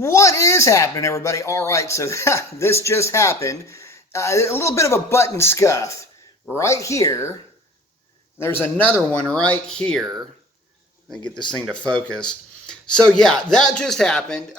What is happening, everybody? All right, so this just happened. A little bit of a button scuff right here. There's another one right here. Let me get this thing to focus. So yeah, that just happened.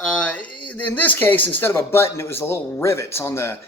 In this case, instead of a button, it was the little rivets on the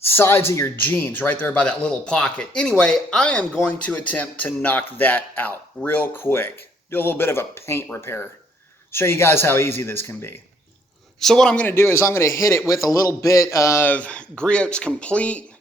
sides of your jeans right there by that little pocket. Anyway, I am going to attempt to knock that out real quick. Do a little bit of a paint repair. Show you guys how easy this can be. So what I'm going to do is I'm going to hit it with a little bit of Griot's Complete.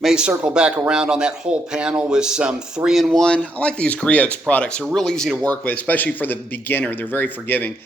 May circle back around on that whole panel with some 3-in-1. I like these Griot's products. They're real easy to work with, especially for the beginner. They're very forgiving.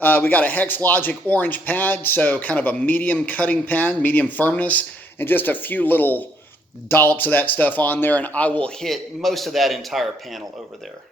We got a Hex Logic orange pad, so kind of a medium cutting pad, medium firmness, and just a few little dollops of that stuff on there, and I will hit most of that entire panel over there.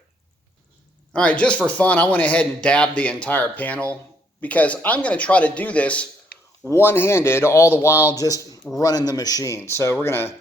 All right, just for fun, I went ahead and dabbed the entire panel because I'm going to try to do this one-handed all the while just running the machine. So we're going to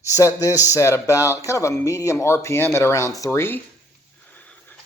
set this at about kind of a medium RPM at around 3.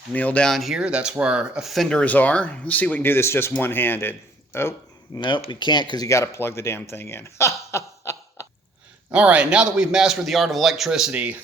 Kneel down here. That's where our offenders are. Let's see if we can do this just one-handed. Oh, nope, we can't because you got to plug the damn thing in. All right, now that we've mastered the art of electricity,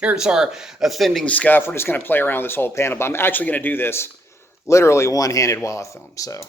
there's our offending scuff. We're just going to play around with this whole panel, but I'm actually going to do this literally one-handed while I film. So.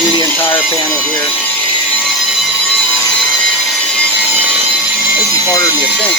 Do the entire panel here. This is harder than you think.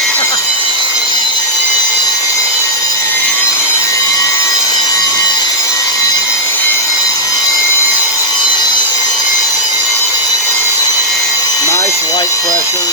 Nice light pressure,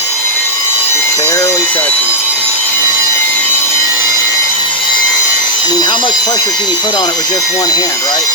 just barely touching it. I mean, how much pressure can you put on it with just one hand, right?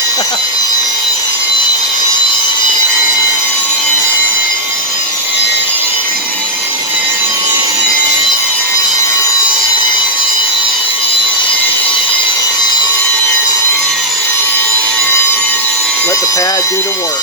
Let the pad do the work.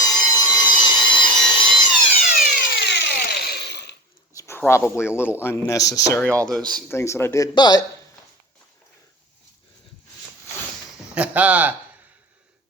Probably a little unnecessary, all those things that I did, but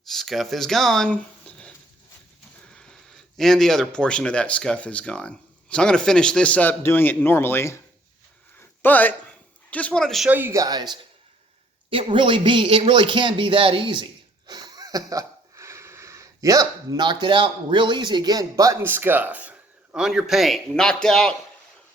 scuff is gone, and the other portion of that scuff is gone. So I'm going to finish this up doing it normally, but just wanted to show you guys it really can be that easy. Yep, knocked it out real easy. Again, button scuff on your paint, knocked out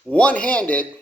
one-handed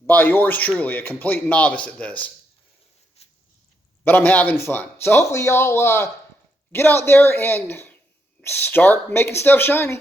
by yours truly, a complete novice at this. But I'm having fun. So hopefully y'all get out there and start making stuff shiny.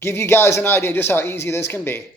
Give you guys an idea just how easy this can be.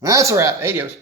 That's a wrap. Adios.